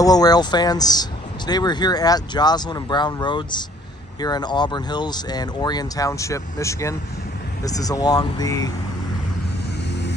Hello rail fans. Today we're here at Joslyn and Brown Roads here in Auburn Hills and Orion Township, Michigan. This is along the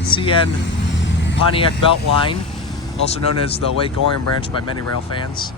CN Pontiac Belt Line, also known as the Lake Orion Branch by many rail fans.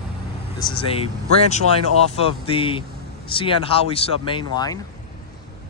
This is a branch line off of the CN Holly Sub main line,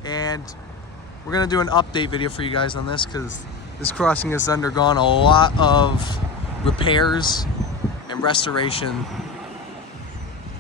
and we're going to do an update video for you guys on this because this crossing has undergone a lot of repairs and restoration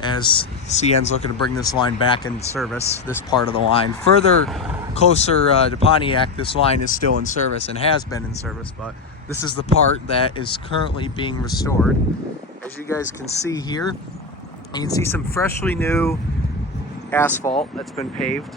as CN's looking to bring this line back into service, this part of the line. Further closer to Pontiac, this line is still in service and has been in service, but this is the part that is currently being restored. As you guys can see here, you can see some freshly new asphalt that's been paved.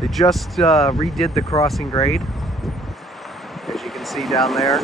They just redid the crossing grade, as you can see down there.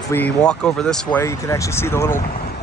If we walk over this way, you can actually see the little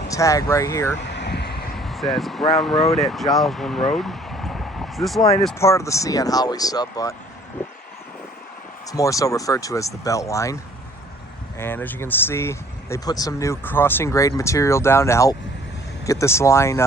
tag right here. It says Brown Road at Joslyn Road. So this line is part of the CN Holly Sub, but it's more so referred to as the Belt Line. And as you can see, they put some new crossing grade material down to help get this line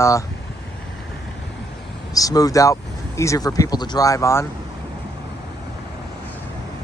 smoothed out, easier for people to drive on.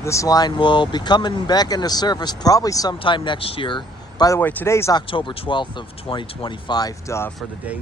This line will be coming back into service probably sometime next year. By the way, today's October 12th of 2025 for the date.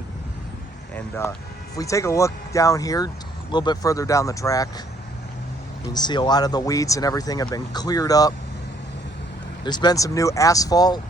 And if we take a look down here, a little bit further down the track, you can see a lot of the weeds and everything have been cleared up. There's been some new asphalt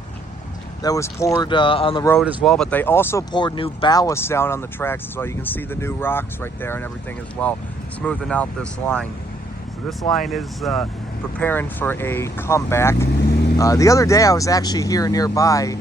that was poured on the road as well, but they also poured new ballast down on the tracks as well. You can see the new rocks right there and everything as well, smoothing out this line. So this line is preparing for a comeback. The other day I was actually here nearby,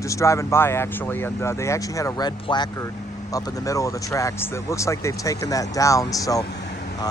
just driving by actually, and they actually had a red placard up in the middle of the tracks that looks like they've taken that down. So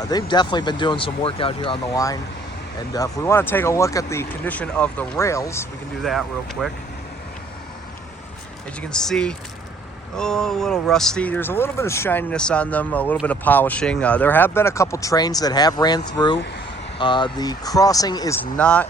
they've definitely been doing some work out here on the line. And if we want to take a look at the condition of the rails, we can do that real quick. As you can see, a little rusty. There's a little bit of shininess on them, a little bit of polishing. There have been a couple trains that have ran through. The crossing is not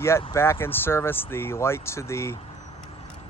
yet back in service. The light to the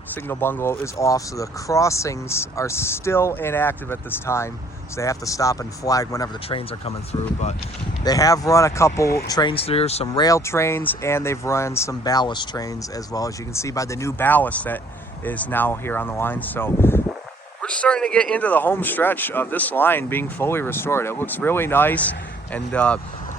signal bungalow is off, so the crossings are still inactive at this time. So they have to stop and flag whenever the trains are coming through. But they have run a couple trains through, some rail trains, and they've run some ballast trains as well, as you can see by the new ballast that is now here on the line. So we're starting to get into the home stretch of this line being fully restored. It looks really nice, and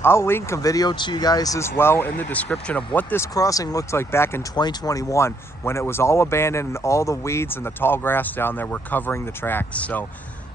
I'll link a video to you guys as well in the description of what this crossing looked like back in 2021 when it was all abandoned and all the weeds and the tall grass down there were covering the tracks. So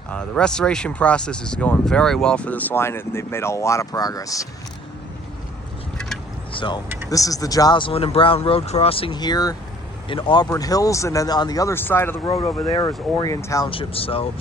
the restoration process is going very well for this line, and they've made a lot of progress. So this is the Joslyn and Brown Road crossing here in Auburn Hills, and then on the other side of the road over there is Orion Township. So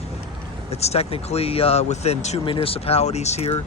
it's technically within two municipalities here.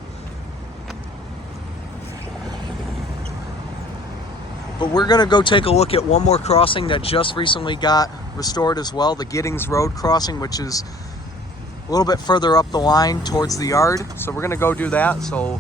But we're gonna go take a look at one more crossing that just recently got restored as well, the Giddings Road crossing, which is a little bit further up the line towards the yard. So we're gonna go do that. So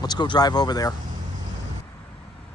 let's go drive over there.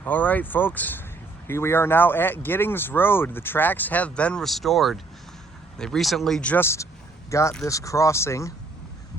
All right, folks. Here we are now at Giddings Road. The tracks have been restored. They recently just got this crossing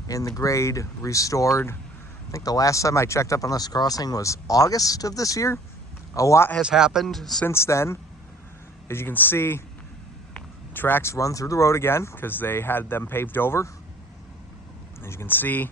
in the grade restored. I think the last time I checked up on this crossing was August of this year. A lot has happened since then. As you can see, tracks run through the road again because they had them paved over. As you can see,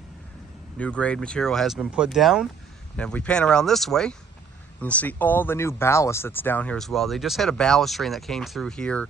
new grade material has been put down. And if we pan around this way, you can see all the new ballast that's down here as well. They just had a ballast train that came through here,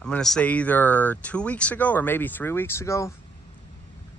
I'm gonna say either 2 weeks ago or maybe 3 weeks ago.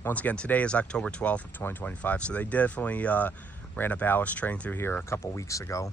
Once again, today is October 12th of 2025, so they definitely ran a ballast train through here a couple weeks ago.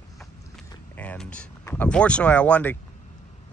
And unfortunately, I wanted to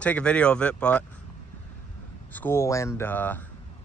take a video of it, but school and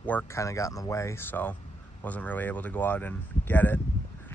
work kind of got in the way, so wasn't really able to go out and get it.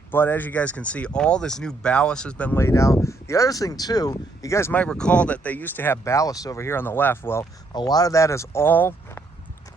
But as you guys can see, all this new ballast has been laid out. The other thing too, you guys might recall that they used to have ballast over here on the left. Well, a lot of that has all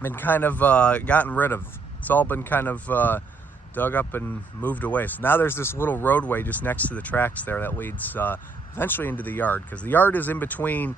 been kind of gotten rid of. It's all been kind of dug up and moved away. So now there's this little roadway just next to the tracks there that leads eventually into the yard, because the yard is in between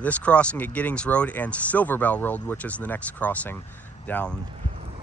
this crossing at Giddings Road and Silver Bell Road, which is the next crossing down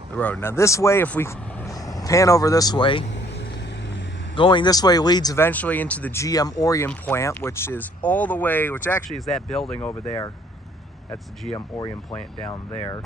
the road. Now this way, if we pan over this way, going this way leads eventually into the GM Orion plant, which is all the way, which actually is that building over there. That's the GM Orion plant down there.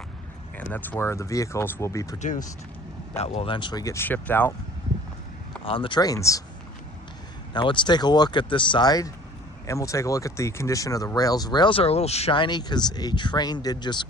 And that's where the vehicles will be produced that will eventually get shipped out on the trains. Now let's take a look at this side, and we'll take a look at the condition of the rails. The rails are a little shiny because a train did just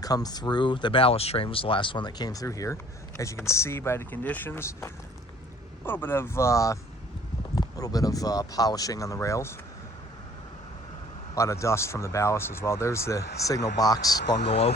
come through. The ballast train was the last one that came through here. As you can see by the conditions, a little bit of polishing on the rails. A lot of dust from the ballast as well. There's the signal box bungalow.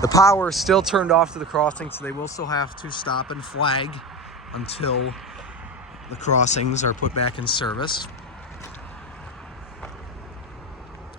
The power is still turned off to the crossing, so they will still have to stop and flag until the crossings are put back in service.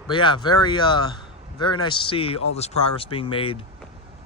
But yeah, very nice to see all this progress being made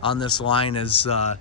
on this line as they're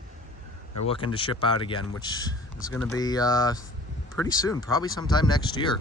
looking to ship out again, which is going to be pretty soon, probably sometime next year.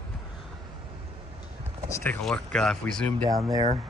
Let's take a look. If we zoom down there,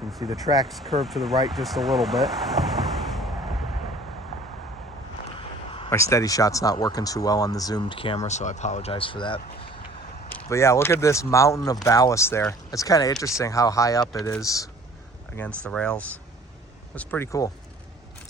you can see the tracks curve to the right just a little bit. My steady shot's not working too well on the zoomed camera, so I apologize for that. But yeah, look at this mountain of ballast there. It's kind of interesting how high up it is against the rails. It's pretty cool.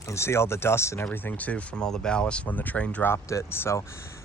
You can see all the dust and everything too from all the ballast when the train dropped it. So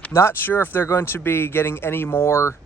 not sure if they're going to be getting any more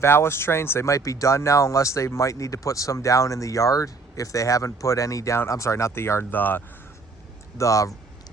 ballast trains. They might be done now, unless they might need to put some down in the yard if they haven't put any down. I'm sorry, not the yard, the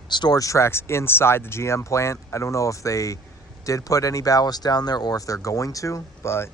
storage tracks inside the GM plant. I don't know if they did put any ballast down there or if they're going to, but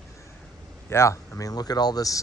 yeah, I mean, look at all this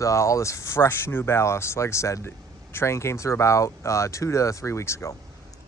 fresh new ballast. Like I said, train came through about 2 to 3 weeks ago.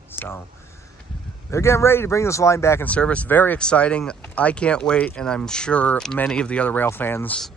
So they're getting ready to bring this line back in service. Very exciting. I can't wait, and I'm sure many of the other rail fans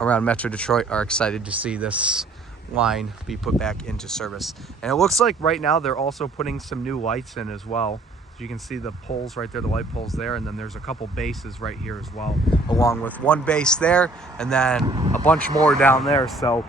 around Metro Detroit are excited to see this line be put back into service. And it looks like right now they're also putting some new lights in as well. So you can see the poles right there, the light poles there, and then there's a couple bases right here as well, along with one base there and then a bunch more down there. So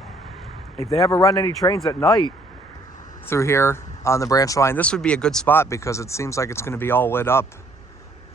if they ever run any trains at night through here on the branch line, this would be a good spot because it seems like it's going to be all lit up.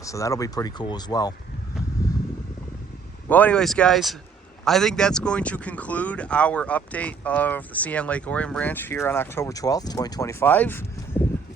So that'll be pretty cool as well. Well, anyways, guys, I think that's going to conclude our update of the CN Lake Orion Branch here on October 12th, 2025.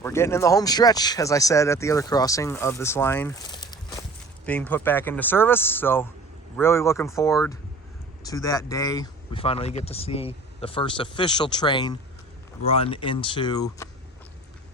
We're getting in the home stretch, as I said, at the other crossing of this line being put back into service. So really looking forward to that day. We finally get to see the first official train run into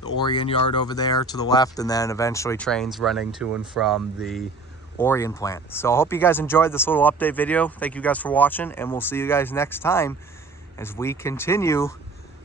the Orion yard over there to the left, and then eventually trains running to and from the Orion plant. So I hope you guys enjoyed this little update video. Thank you guys for watching, and we'll see you guys next time as we continue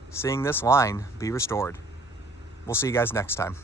seeing this line be restored. We'll see you guys next time.